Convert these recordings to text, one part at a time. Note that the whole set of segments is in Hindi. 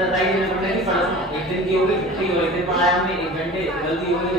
एक्सरसाइज में हमने की परसों एक दिन की होगी छुट्टी हो एक दिन पढ़ाया हमने 1 घंटे गलती हो गई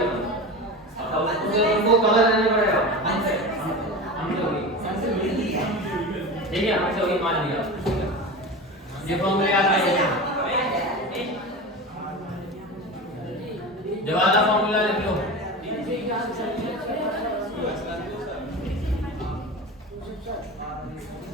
अब उनको कवर करना पड़ेगा हमसे होगी ठीक है हमसे होगी मान लिया ये फॉर्मूले आता है जब वाला फॉर्मूला लिख लो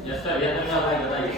यस सर ये तो भाई बताइए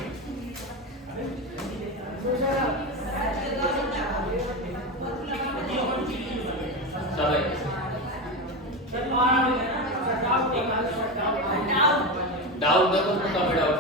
डाउट देखो उसमें कब डाउट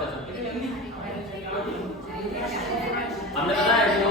हमने बताया जो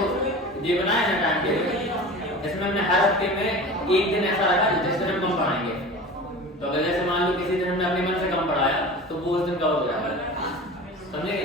ये बनाया है टाइम टेबल इसमें हमने हर हफ्ते में एक दिन ऐसा रखा जिस दिन हम कम पढ़ाएंगे तो अगर जैसे मान लो किसी दिन हमने अपने मन से कम पढ़ाया तो वो उस दिन कवर हो जाएगा समझे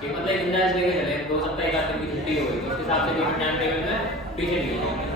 कि मतलब एक अंदाज लेके चले हो सकता है एक आध दिन की छुट्टी हो गई तो उसके हिसाब से टाइम टेबल में पीछे नहीं जाएंगे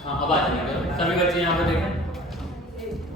हाँ अब आ जाएंगे सभी बच्चे यहाँ पे देखें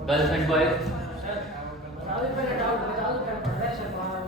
गर्ल्स एंड बॉयज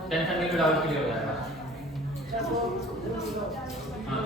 टेंशन नहीं डाउट क्लियर हो जाएगा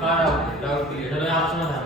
हाँ डाउट क्लियर चलो आप समझ आ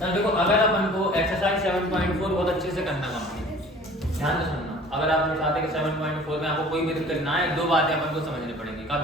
तो देखो अगर अपन को एक्सरसाइज 7.4 बहुत अच्छे से करना कंप्लीट ध्यान से सुनना अगर आप चाहते हैं कि 7.4 में आपको कोई भी दिक्कत ना आए दो बातें अपन को समझनी पड़ेंगी कब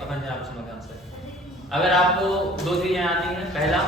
अपन आप समझ अगर आपको दो चीजें आती हैं पहला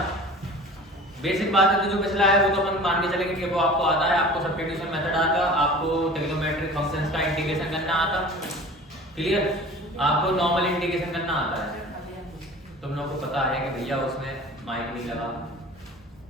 बेसिक बात है तो जो पिछला है वो तो अपन मान के चलेंगे कि वो आपको आता है आपको सब्स्टिट्यूशन मेथड आता आपको ट्रिग्नोमेट्रिक फंक्शंस का इंटीग्रेशन करना आता क्लियर आपको नॉर्मल इंटीग्रेशन करना आता है तुम लोग को पता है कि भैया उसमें माइक नहीं लगा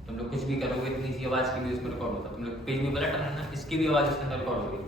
तुम लोग कुछ भी करोगे इतनी सी आवाज की भी उसमें रिकॉर्ड होता तुम लोग पेज में पलट रहे हैं ना इसकी भी आवाज उसके अंदर रिकॉर्ड होगी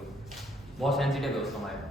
बहुत सेंसिटिव है उसका माइक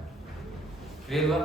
क्लियर हुआ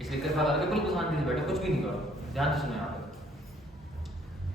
इसलिए कृपया करके बिल्कुल शांति से बैठो कुछ भी नहीं करो ध्यान से सुनो यहाँ पर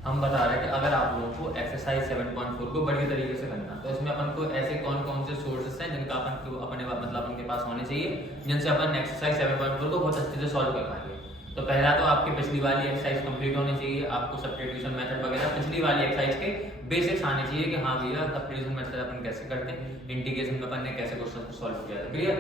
हम बता रहे हैं कि अगर आप लोगों को एक्सरसाइज 7.4 को बढ़िया तरीके से करना तो इसमें अपन को ऐसे कौन कौन से सोर्सेस हैं जिनका अपन को अपने मतलब अपन के पास होने चाहिए जिनसे अपन एक्सरसाइज 7.4 को बहुत अच्छे से सॉल्व कर पाएंगे तो पहला तो आपकी पिछली वाली एक्सरसाइज कंप्लीट होनी चाहिए आपको सब्स्टिट्यूशन मेथड वगैरह पिछली वाली एक्सरसाइज के बेसिक्स आने चाहिए कि हाँ भैया सब्स्टिट्यूशन मेथड अपन कैसे करते हैं इंटीग्रेशन में अपन ने कैसे क्वेश्चन को सॉल्व किया था क्लियर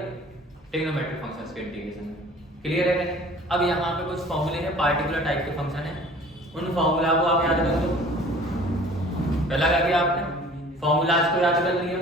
ट्रिग्नोमेट्रिक फंक्शंस के इंटीग्रेशन क्लियर है अब यहाँ पे कुछ फॉर्मूले हैं पार्टिकुलर टाइप के फंक्शन है उन फॉर्मूला को आप याद कर लो पहला क्या किया आपने फॉर्मूलाज को याद कर लिया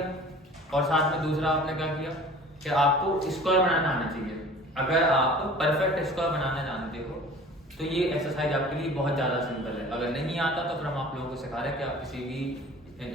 और साथ में दूसरा आपने क्या किया कि आपको स्क्वायर बनाना आना चाहिए अगर आप परफेक्ट स्क्वायर बनाना जानते हो तो ये एक्सरसाइज आपके लिए बहुत ज़्यादा सिंपल है अगर नहीं आता तो फिर हम आप लोगों को सिखा रहे हैं कि आप किसी भी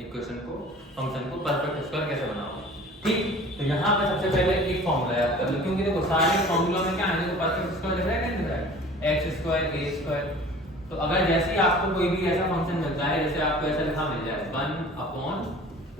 इक्वेशन को फंक्शन को परफेक्ट स्क्वायर कैसे बनाओ ठीक तो यहाँ पे सबसे पहले एक फॉर्मूला याद कर लो क्योंकि देखो सारे फॉर्मूलों में क्या है जो परफेक्ट स्क्वायर लिख रहा है क्या लिख रहा है एक्स स्क्वायर ए स्क्वायर तो अगर जैसे ही आपको कोई भी ऐसा फंक्शन मिलता है जैसे आपको ऐसा लिखा मिल जाए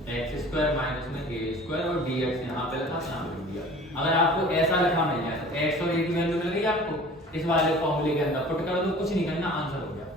1/x² माइनस में a स्क्वायर और dx यहाँ पे लिखा यहाँ पे लिख दिया अगर आपको ऐसा लिखा मिल जाए तो x और a की वैल्यू मिल गई आपको इस वाले फॉर्मूले के अंदर पुट कर दो कुछ नहीं करना आंसर हो गया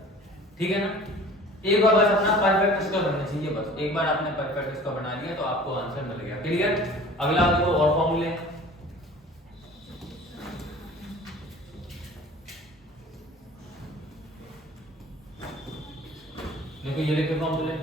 ठीक है ना एक बार बस अपना परफेक्ट स्क्वायर बनना चाहिए बस एक बार आपने परफेक्ट स्क्वायर बना लिया तो आपको आंसर मिल गया क्लियर अगला देखो और फॉर्मूले देखो ये लिखे फॉर्मूले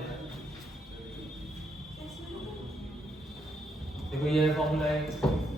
देखो ये फॉर्मूला है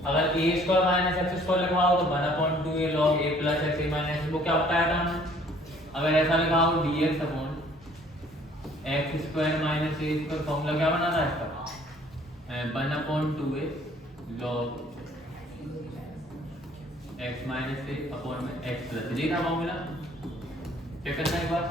अगर a square minus x square लिखा हो तो 1/2a log a plus x a minus वो क्या बताया था हमने अगर ऐसा लिखा हो dx upon x square minus a square formula क्या बना था इसका 1/2a log x minus a upon में x प्लस ये था फॉर्मूला चेक करना एक बार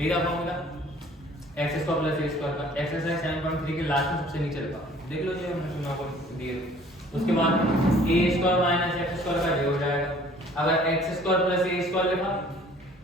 ये था formula x square plus a square का एक्सरसाइज 7.3 के लास्ट में सबसे नीचे लिखा देख लो जो हमने सुना को दिए उसके बाद a square minus x square का ये हो जाएगा अगर x square plus a square लिखा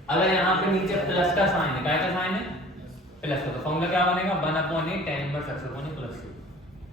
अगर यहाँ पे नीचे प्लस का साइन है क्या का साइन है प्लस का तो फॉर्मूला क्या बनेगा 1/a tan inverse x upon plus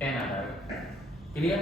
10 आ जाएगा क्लियर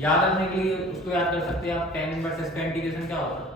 याद रखने के लिए उसको याद कर सकते हैं आप tan इनवर्स x का इंटीग्रेशन क्या होता है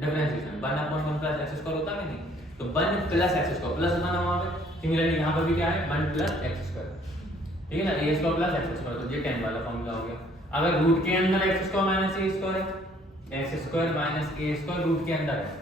डिफरेंशिएशन 1/1 प्लस x स्क्वायर होता है नहीं तो 1 प्लस x स्क्वायर प्लस होता है वहां पे सिमिलरली यहाँ पर भी क्या है 1 प्लस x स्क्वायर ठीक है ना a square plus x square तो ये 10 वाला फॉर्मूला हो गया अगर रूट के अंदर x square minus a square है x square minus a square root के अंदर है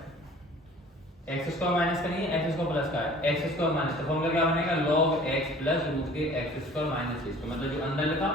एक्स स्क्वायर माइनस का नहीं है, एक्स स्क्वायर प्लस का है, एक्स स्क्वायर माइनस का फॉर्मूला क्या बनेगा, log x प्लस रूट के x square minus a square, मतलब जो अंदर लिखा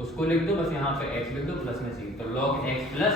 उसको लिख दो, बस यहाँ पे x लिख दो प्लस में c, तो log x प्लस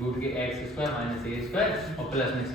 रूट के x square minus a square और प्लस में c।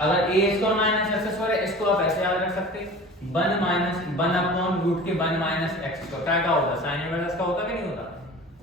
अगर a square minus x square है, इसको आप ऐसे याद रख सकते हैं 1 माइनस 1 अपॉन रूट के 1 माइनस x स्क्वायर, क्या होता है साइन इनवर्स का होता है कि नहीं होता,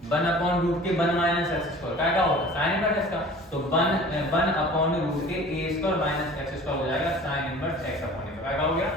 1 अपॉन रूट के 1 माइनस x स्क्वायर क्या होता है साइन इनवर्स का, तो 1 अपॉन रूट के a square minus x square हो जाएगा sine inverse x upon a, क्या हो गया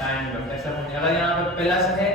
sine inverse x upon a। अगर यहाँ पे प्लस है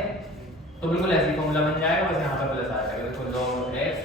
तो बिल्कुल ऐसे ही फॉर्मूला बन जाएगा, बस यहाँ पे प्लस आ जाएगा, देखो log x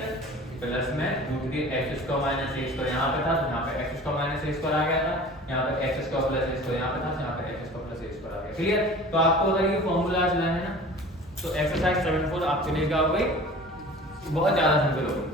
प्लस में रूट के x square minus a square यहाँ पे था, तो यहाँ पे x square minus a square आ गया था, यहाँ पे x square plus a square यहाँ पे था, तो यहाँ पे x square plus a square आ गया। क्लियर? तो आपको अगर ये फॉर्मूला चलाना है ना, तो एक्सरसाइज 74 आपके लिए क्या हो गई, बहुत ज्यादा सिंपल हो गई।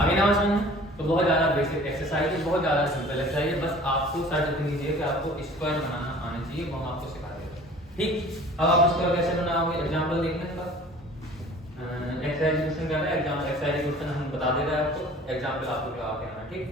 आगे ना समझ, तो बहुत ज्यादा बेसिक एक्सरसाइज है, बहुत ज्यादा सिंपल एक्सरसाइज है, बस आपको शर्त इतनी चाहिए कि आपको स्क्वायर बनाना आना चाहिए, वो हम आपको सिखा देंगे। ठीक, अब आप स्क्वायर कैसे बनाओगे, एग्जांपल देखते हैं। एक्सरसाइज क्वेश्चन क्या है, एग्जाम एक्सरसाइज क्वेश्चन हम बता दे रहे हैं आपको, एग्जांपल आपको लगा के आना। ठीक,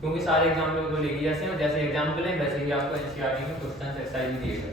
क्योंकि सारे एग्जांपल को लेके जैसे हैं, जैसे एग्जांपल है वैसे ही आपको एनसीईआरटी में क्वेश्चन एक्सरसाइज दिए गए।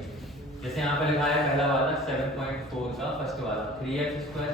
जैसे यहाँ पे लिखा है पहला वाला 7.4 का फर्स्ट वाला 3x स्क्वायर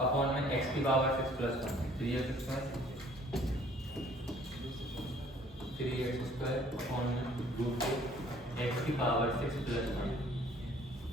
अपॉन में x की power 6 plus 1, 3x square upon में रूट x की पावर 6 प्लस 1,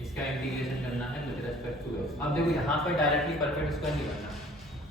इसका इंटीग्रेशन करना है विद रिस्पेक्ट टू x। अब देखो यहाँ पे डायरेक्टली परफेक्ट स्क्वायर नहीं करना,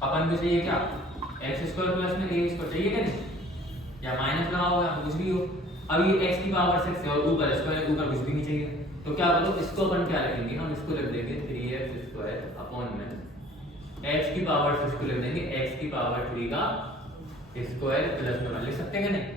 अपन को चाहिए क्या, x स्क्वायर प्लस में a स्क्वायर चाहिए क्या नहीं, या माइनस लगा होगा कुछ भी हो। अब ये x की पावर 6 है और ऊपर स्क्वायर, ऊपर कुछ भी नहीं चाहिए, तो क्या करो इसको अपन क्या रखेंगे, हम इसको रख देंगे 3x स्क्वायर अपॉन में x की पावर 6 को लिख देंगे x की पावर 3 का स्क्वायर प्लस में 1 लिख सकते हैं नहीं।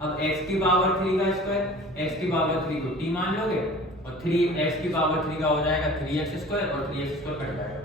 अब x की पावर 3 का स्क्वायर, x की पावर 3 को t मान लोगे और 3x की पावर 3 का हो जाएगा 3x स्क्वायर और 3x स्क्वायर कट जाएगा।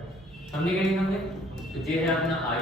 समझे कि नहीं समझे? तो ये है अपना i,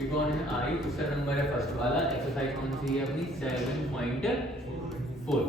ये कौन है i, दूसरा नंबर है फर्स्ट वाला। एक्सरसाइज कौन सी है अपनी 7.4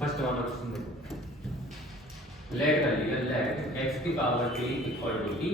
फर्स्ट वाला क्वेश्चन देखो। लेट कर लिया, लेट x की power 3 equal to t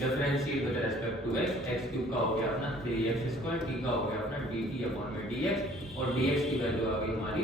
differentiate with respect to x, x cube का हो गया अपना 3x स्क्वायर, t का हो गया अपना dt अपॉन में dx और dx की वैल्यू आ गई हमारी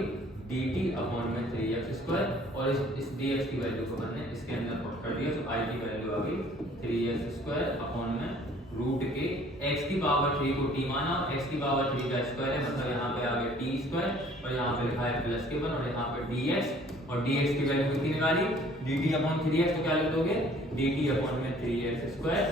dt अपॉन में 3x स्क्वायर और इस dx की वैल्यू को हमने इसके अंदर पुट कर दिया, तो i की वैल्यू आ गई 3x स्क्वायर अपॉन में रूट के x की पावर 3 को t माना और x की पावर 3 का स्क्वायर है, मतलब यहाँ पे आ गया t स्क्वायर और यहाँ पे लिखा है प्लस के 1 और यहाँ पे dx और dx की वैल्यू कितनी निकाली dt अपॉन 3x, तो क्या लिख दोगे dt अपॉन में 3x स्क्वायर,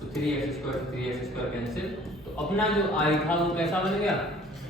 तो 3x स्क्वायर कैंसिल, तो अपना जो i था वो कैसा बन गया,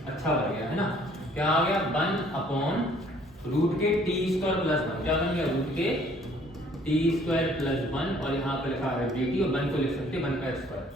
अच्छा बन गया है ना। क्या आ गया 1 अपॉन रूट के t स्क्वायर प्लस 1, क्या बन गया रूट के t स्क्वायर प्लस 1 और यहाँ पे लिखा है dt और 1 को लिख सकते हैं 1 का स्क्वायर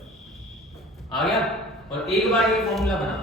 आ गया। और एक बार ये फॉर्मूला बना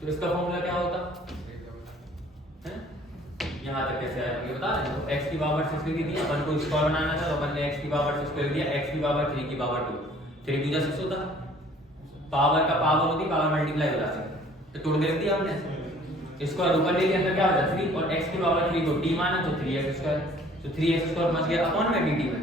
तो इसका फॉर्मूला क्या होता है, यहाँ तक कैसे आया ये बता रहे हैं। x की पावर 6 लिख दिया, 1 को स्क्वायर बनाना था तो अपन ने x की पावर 6 को लिख दिया, x की पावर 3 की पावर 2, 3 2 6 होता, पावर का पावर होती पावर मल्टीप्लाई हो जाती है, तो तोड़ के लिख दिया हमने, इसको ऊपर ले लिया तो क्या हो जाता 3 और x की पावर 3 को t माना तो 3x स्क्वायर, तो 3x स्क्वायर बच गया अपॉन में dt में।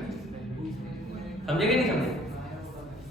समझे कि नहीं समझे,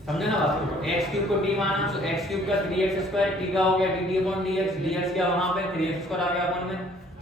समझे ना बात को। x क्यूब को t माना तो x क्यूब का 3x स्क्वायर, t का हो गया dt अपॉन dx, dx क्या वहां पे 3x स्क्वायर आ गया अपॉन में,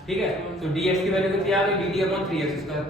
ठीक है। तो dx की वैल्यू कितनी आ गई dt अपॉन 3x स्क्वायर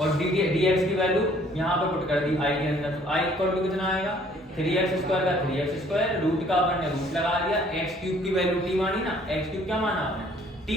और dx की वैल्यू यहां पे पुट कर दी i के अंदर, तो i इक्वल टू कितना आएगा 3x स्क्वायर का 3x स्क्वायर, रूट का अपन ने रूट लगा दिया, x क्यूब की वैल्यू t मानी ना, x क्यूब क्या माना आपने t,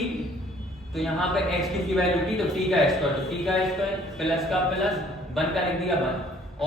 तो यहाँ पे x क्यूब की वैल्यू t, तो t का स्क्वायर, तो t का स्क्वायर प्लस का प्लस 1 का लिख दिया 1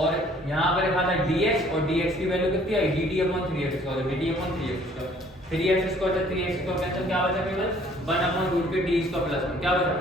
और यहाँ पे लिखा था dx और dx की वैल्यू कितनी आई dt upon 3x square, dt upon 3x square, 3x square से 3x स्क्वायर कैंसिल, क्या बचा केवल 1 अपॉन रूट के t स्क्वायर प्लस 1, क्या बचा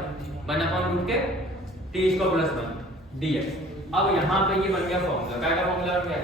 1 अपॉन रूट के t स्क्वायर प्लस 1 dx। अब यहाँ पे ये बन गया फॉर्मूला, क्या फॉर्मूला बन गया है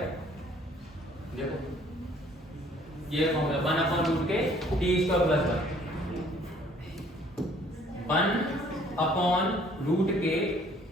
देखो ये फॉर्मूला 1 अपॉन रूट के t square plus 1 upon root के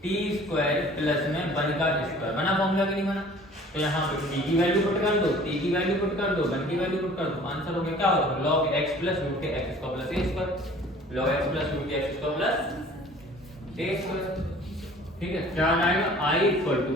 t स्क्वायर प्लस में 1 का स्क्वायर, बना फॉर्मूला कि नहीं बना। तो यहाँ पे t की वैल्यू पुट कर दो, t की वैल्यू पुट कर दो, 1 की वैल्यू पुट कर दो, आंसर हो गया क्या होगा log x प्लस रूट के x square plus a square, log x plus root के x square plus a square, ठीक है। क्या आएगा i equal to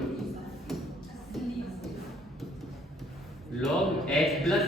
log x plus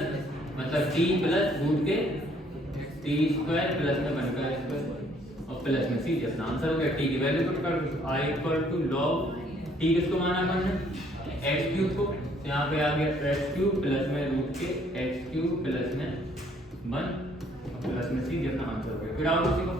मतलब टी प्लस रूट के टी स्क्वायर प्लस में 1 का स्क्वायर और प्लस में सी। अपना आंसर हो गया। टी की वैल्यू पुट कर दो, आई इक्वल टू लॉग टी किसको माना अपन ने एक्स क्यूब को, तो यहाँ पे आ गया एक्स क्यूब प्लस में रूट के एक्स क्यूब प्लस में 1 प्लस में सी। अपना आंसर हो गया। फिर आओ उसी को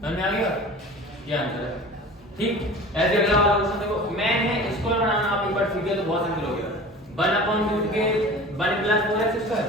समझ में आ गया, ये आंसर है। ठीक, ऐसे अगला वाला क्वेश्चन देखो, मैन है इसको बनाना आप एक बार सीख गए तो बहुत सिंपल हो गया। 1 अपॉन रूट के 1 plus 4x square,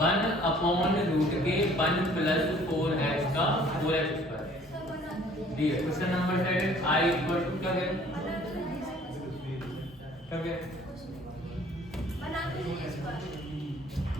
1 upon root के 1 प्लस 4x का 4x square d. Question number 7 i equal to क्या है,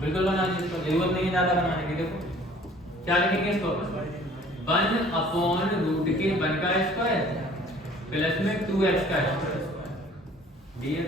बिल्कुल बना दीजिए, इसको जरूरत नहीं है ज्यादा बनाने की। देखो क्या लिखेंगे इसको, 1 अपॉन रूट के 1 का स्क्वायर प्लस में 2x का स्क्वायर dx।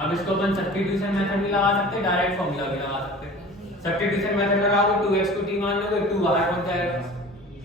अब इसको अपन सब्स्टिट्यूशन मेथड भी लगा सकते हैं, डायरेक्ट फॉर्मूला भी लगा सकते हैं। सब्स्टिट्यूशन मेथड लगाओगे 2x को t मान लोगे, 2 बाहर पहुंच जाएगा,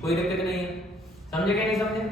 कोई दिक्कत नहीं है। समझे क्या नहीं समझे,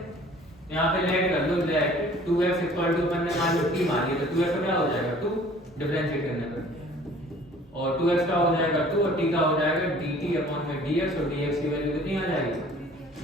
यहाँ पे लेट कर लो, लेट 2x इक्वल टू अपन ने मान लो t मान लिया तो 2x क्या हो जाएगा 2 डिफरेंशिएट करने पर, और 2x का हो जाएगा 2 और t का हो जाएगा dt अपॉन में dx, और dx की वैल्यू कितनी आ जाएगी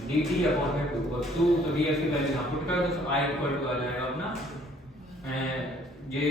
dt अपॉन में 2 और 2, तो dx की वैल्यू यहां पुट कर दो, तो i इक्वल टू आ जाएगा अपना ये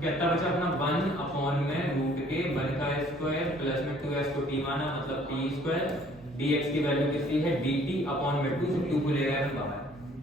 कितना बचा अपना 1 अपॉन में रूट के 1 का स्क्वायर प्लस में 2x को t माना मतलब t स्क्वायर, dx की वैल्यू कितनी है dt अपॉन में 2 से 2 को ले गए हम बाहर,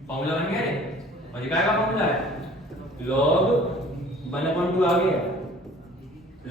फार्मूला बन गया रे। और ये क्या का फार्मूला है, log 1/2 आ गया,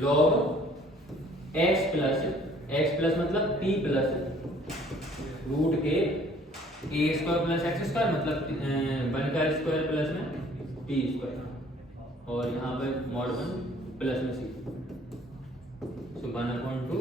log x प्लस मतलब p प्लस रूट के a square plus x square मतलब 1 का स्क्वायर प्लस में p स्क्वायर, और यहाँ पे mod 1 प्लस में c, सो 1/2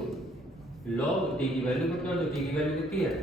log t की वैल्यू पुट कर दो, t की वैल्यू कितनी है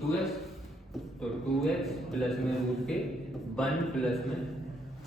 2x, तो 2x प्लस में रूट के 1 प्लस में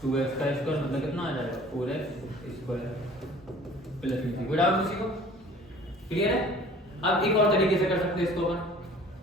2x का स्क्वायर मतलब कितना आ जाएगा 4x स्क्वायर प्लस में c। विदाउट उसी को क्लियर है। अब एक और तरीके से कर सकते हैं इसको अपन,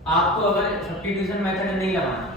आपको अगर सब्स्टिट्यूशन मेथड नहीं लगाना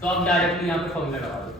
तो आप डायरेक्टली यहाँ पे फॉर्मूला लगा दो।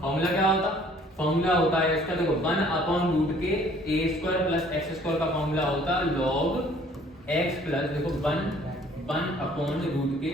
फॉर्मूला क्या होता, फॉर्मूला होता है इसका देखो 1 अपॉन रूट के a square plus x square का फॉर्मूला होता है log x प्लस देखो 1 अपॉन रूट के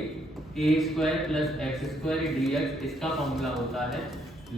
a square plus x square dx, इसका फॉर्मूला होता है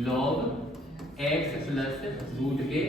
log x प्लस रूट के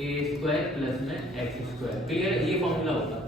a स्क्वायर प्लस में x स्क्वायर। क्लियर, ये फॉर्मूला होता है,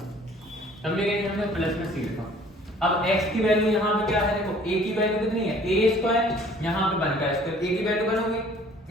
समझे नहीं हमने प्लस में c लिखा। अब x की वैल्यू यहाँ पे क्या है देखो, a की वैल्यू कितनी है a स्क्वायर, यहाँ पे 1 का स्क्वायर, a की वैल्यू बनोगे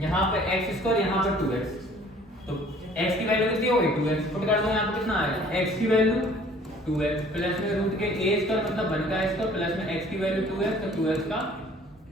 यहाँ पे x स्क्वायर यहाँ पे 2x, तो x की वैल्यू कितनी होगी 2x, पुट कर दो यहाँ पे कितना आएगा x की वैल्यू 2x प्लस में रूट के a स्क्वायर मतलब 1 का स्क्वायर प्लस में x की वैल्यू 2x, तो 2x का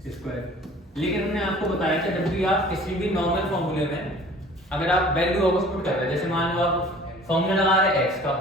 स्क्वायर। लेकिन हमने आपको बताया था जब भी आप किसी भी नॉर्मल फॉर्मूले में अगर आप वैल्यू वापस पुट कर रहे हैं, जैसे मान लो आप फॉर्मूला लगा रहे हैं x का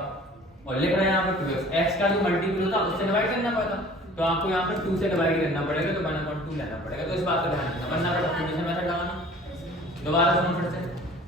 और लिख रहे हैं यहाँ पे 2x, x का जो मल्टीपल होता है उससे डिवाइड करना पड़ता, तो आपको यहाँ पे 2 से डिवाइड करना पड़ेगा, तो 1/2 लेना पड़ेगा। तो इस बात का ध्यान रखना, वरना अगर सब्स्टिट्यूशन मेथड लगाना। दोबारा सुनो फिर से,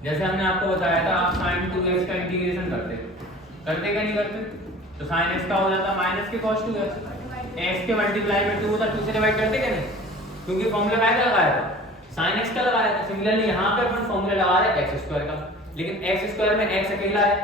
जैसे हमने आपको बताया था आप sin 2x का इंटीग्रेशन करते क्या नहीं करते, तो sin x का हो जाता माइनस के cos 2x, x के मल्टीप्लाई में 2 होता 2 से डिवाइड करते क्या नहीं, क्योंकि फॉर्मूला क्या लगाया था sin x का लगाया था। सिमिलरली यहाँ पे अपन फॉर्मूला लगा रहे हैं x स्क्वायर का, लेकिन x स्क्वायर में x अकेला है,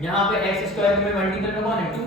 यहाँ पे x स्क्वायर में मल्टीपल में कौन है 2,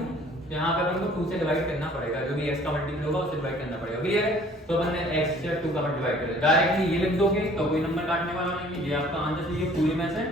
यहाँ पे अपन को 2 से डिवाइड करना पड़ेगा, जो भी x का मल्टीपल होगा उससे डिवाइड करना पड़ेगा। क्लियर है, तो अपन ने x से 2 का डिवाइड कर दिया, डायरेक्टली ये लिख दोगे तो कोई नंबर काटने वाला नहीं है, ये आपका आंसर चाहिए पूरे में से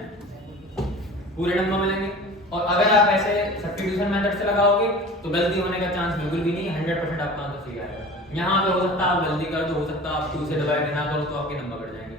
पूरे नंबर मिलेंगे। और अगर आप ऐसे सब्स्टिट्यूशन मेथड से लगाओगे तो गलती होने का चांस बिल्कुल भी नहीं है, 100% आपका आंसर सही आएगा। यहाँ पे हो सकता है आप गलती कर दो, हो सकता है आप 2 से डिवाइड ना करो तो आपके नंबर कट जाएंगे,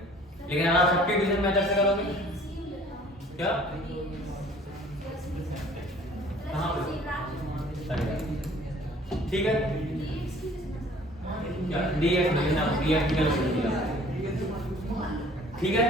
लेकिन अगर आप सब्स्टिट्यूशन मेथड से करोगे क्या ठीक है क्या dx नहीं ना dx की गलती दिया, ठीक है।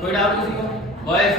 कोई डाउट किसी को? बॉयज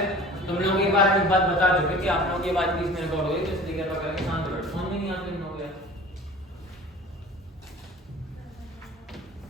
तुम लोग एक बात बता चुके कि आप लोग ये बात की इसमें रिकॉर्ड हो गई, तो इसलिए क्या करेंगे शांत बैठो, समझ में नहीं आते इन हो गया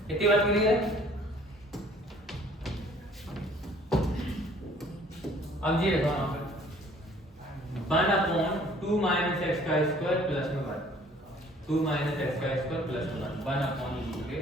इतनी बात क्लियर है। अब ये देखो यहाँ पे 1/2 माइनस x का स्क्वायर प्लस में 1, 2 माइनस x का स्क्वायर प्लस में 1, 1/2 के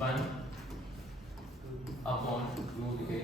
1/√के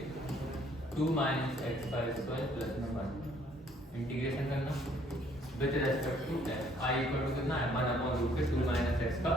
2 माइनस एक्स का स्क्वायर प्लस में 1 इंटीग्रेशन करना with respect to x i equal to कितना है 1 अपॉन रूट के 2 माइनस एक्स का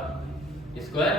स्क्वायर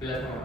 प्लस में 1।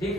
ठीक,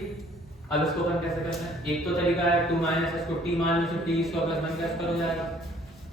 अब इसको अपन कैसे करते हैं? एक तो तरीका है 2 माइनस एक्स को t मान लो, t स्क्वायर प्लस 1 का स्क्वायर हो जाएगा।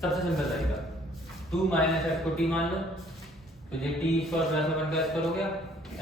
सबसे सिंपल तरीका 2 माइनस एक्स को t मान लो तो ये t स्क्वायर प्लस 1 का स्क्वायर हो गया।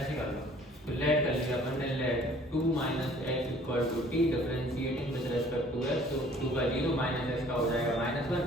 ऐसे कर लो तो लेट कर लिया अपन ने, let 2 minus x equal to t differentiating with respect to x, तो 2 का 0 माइनस एक्स का हो जाएगा माइनस 1,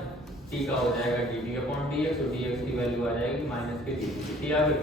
t का हो जाएगा dt अपॉन dx, तो dx की वैल्यू आ जाएगी माइनस के dt, t आ गई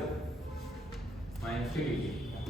माइनस के dt।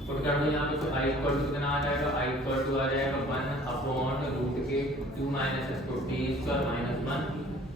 पुट कर दो यहाँ पे तो i इक्वल टू कितना आ जाएगा, i इक्वल टू आ जाएगा 1 अपॉन रूट के 2 माइनस एक्स को t स्क्वायर माइनस 1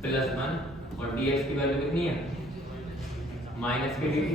प्लस 1 और dx की वैल्यू कितनी है माइनस के dt।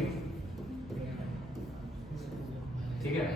ठीक है,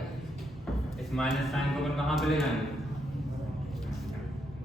इस माइनस साइन को अपन कहाँ पे ले जाएंगे,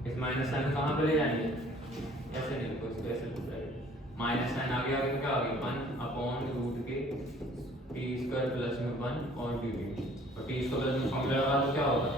इस माइनस साइन को कहाँ पे ले जाएंगे, ऐसे नहीं लिखो इसको, ऐसे लिखो राइट। माइनस साइन आ गया, क्या आ गया 1 अपॉन रूट के टी स्क्वायर प्लस में 1 और dt, और टी स्क्वायर प्लस में फॉर्मूला लगा तो क्या होगा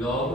log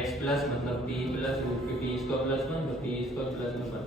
x प्लस मतलब t प्लस रूट के टी स्क्वायर प्लस 1 तो टी स्क्वायर प्लस में 1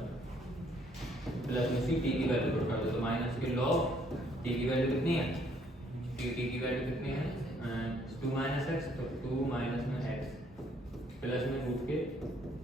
प्लस में सी, टी की वैल्यू पुट कर दो तो माइनस के log t की वैल्यू कितनी है, टी की वैल्यू कितनी है 2 माइनस एक्स, तो 2 माइनस में x प्लस में रूट के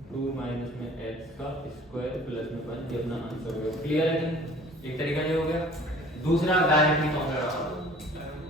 2 माइनस में x का स्क्वायर प्लस में 1, ये अपना आंसर हो गया। क्लियर है कि एक तरीका ये हो गया। दूसरा डायरेक्टली फॉर्मूला लगा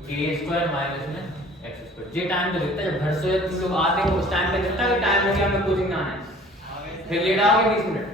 a स्क्वायर माइनस में x स्क्वायर। ये टाइम तो दिखता है जब घर से तुम लोग आते हो उस टाइम पे दिखता है कि टाइम हो गया हमें कोचिंग जाना है, फिर लेट आओगे 20 मिनट।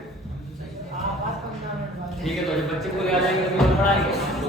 ठीक है, तो जब बच्चे पूरे आ जाएंगे तो पढ़ाएंगे तो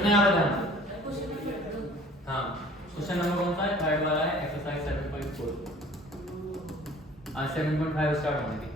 नहीं आ बताना। हाँ, क्वेश्चन नंबर कौन सा है, थर्ड वाला है, एक्सरसाइज 7.4। आज 7.5 स्टार्ट होने की।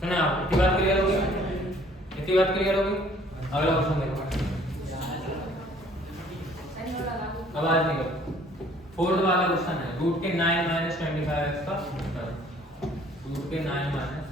सुने आप, इतनी बात क्लियर होगी, इतनी बात क्लियर होगी। अगला क्वेश्चन देखो, आवाज नहीं करो। फोर्थ वाला क्वेश्चन है रूट के 9 माइनस 25x का रूट के 9 माइनस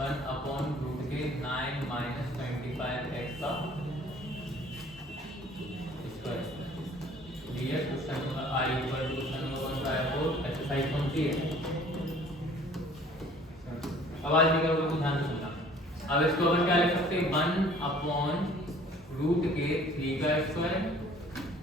1 अपॉन रूट के 9 माइनस 25x का स्क्वायर। ये question number i equal to question number 154, exercise कौन सी है? आवाज नहीं करोगे तो ध्यान से सुनना। अब इसको अपन क्या लिख सकते हैं 1 अपॉन रूट के 3 का स्क्वायर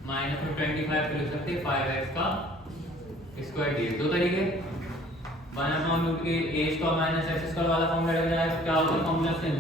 माइनस में 25 को लिख सकते हैं 5x का स्क्वायर dx। दो तरीके 1 अपॉन रूट के a square minus x square वाला फॉर्मूला लग जाएगा, क्या होगा फॉर्मूला सेम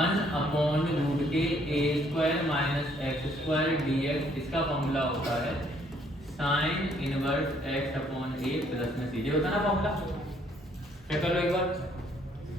1 अपॉन रूट के a square minus x square dx, इसका फॉर्मूला होता है sin inverse x upon a plus में c। ये होता है ना फॉर्मूला, चेक कर लो एक बार,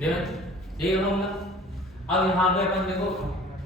ये फॉर्मूला। अब यहाँ पे अपन देखो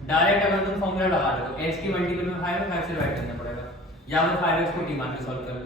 डायरेक्ट अगर तुम फॉर्मूला लगा रहे हो x की मल्टीपल में 5 है, 5 से डिवाइड करना पड़ेगा, या फिर 5x को t मान के सॉल्व कर लो।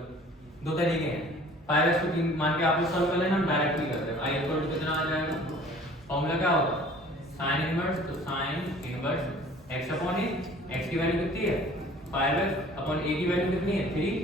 दो तरीके हैं, 5x को t मान के आप लोग सॉल्व कर लेना, हम डायरेक्ट भी करते हैं। i इक्वल टू कितना आ जाएगा, फॉर्मूला क्या होगा sin इनवर्स, तो sin inverse x upon a, x की वैल्यू कितनी है 5x अपॉन a की वैल्यू कितनी है 3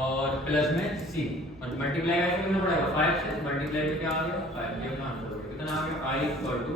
और प्लस में c, और मल्टीप्लाई कैसे करना पड़ेगा 5 से, मल्टीप्लाई में क्या आ गया 5, ये अपना आंसर हो गया। कितना आ गया i equal to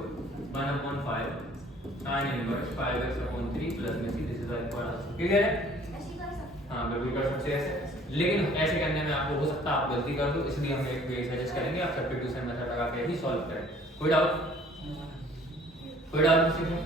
1 upon 5 sin inverse 5x upon 3 plus में c, this is our answer. Clear है? हां बिल्कुल कर सकते हैं, लेकिन ऐसे करने में आपको हो सकता है आप गलती कर दो, इसलिए हम एक वे सजेस्ट करेंगे आप सब्स्टिट्यूशन मेथड लगा के ही सॉल्व करें। कोई डाउट किसी को?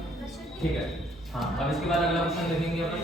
ठीक है, हां अब इसके बाद अगला क्वेश्चन देखेंगे अपन।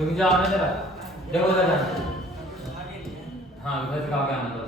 रुक जाओ ना जरा, देखो जरा, हां इधर दिखाओ क्या आना था।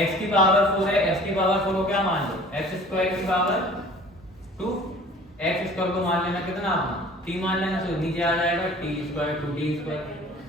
x की पावर 4 है, x की पावर 4 को क्या मान लो x स्क्वायर की पावर 2, x स्क्वायर को मान लेना कितना आपने t मान लेना, तो नीचे आ जाएगा t स्क्वायर 2t स्क्वायर,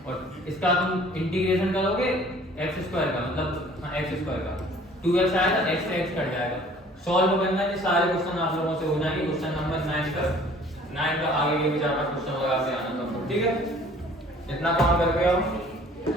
और इसका तुम इंटीग्रेशन करोगे x स्क्वायर का मतलब x स्क्वायर का 2x आएगा, x से x कट जाएगा। सॉल्व करना है, सारे क्वेश्चन आप लोगों से हो जाएंगे। क्वेश्चन नंबर 9 का आगे के भी 4-5 क्वेश्चन लगा के आना था, ठीक है? इतना काम करके आओ,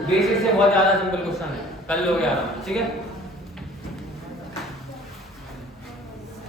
बेसिक से बहुत ज्यादा सिंपल क्वेश्चन है, कर लोगे आराम, ठीक है?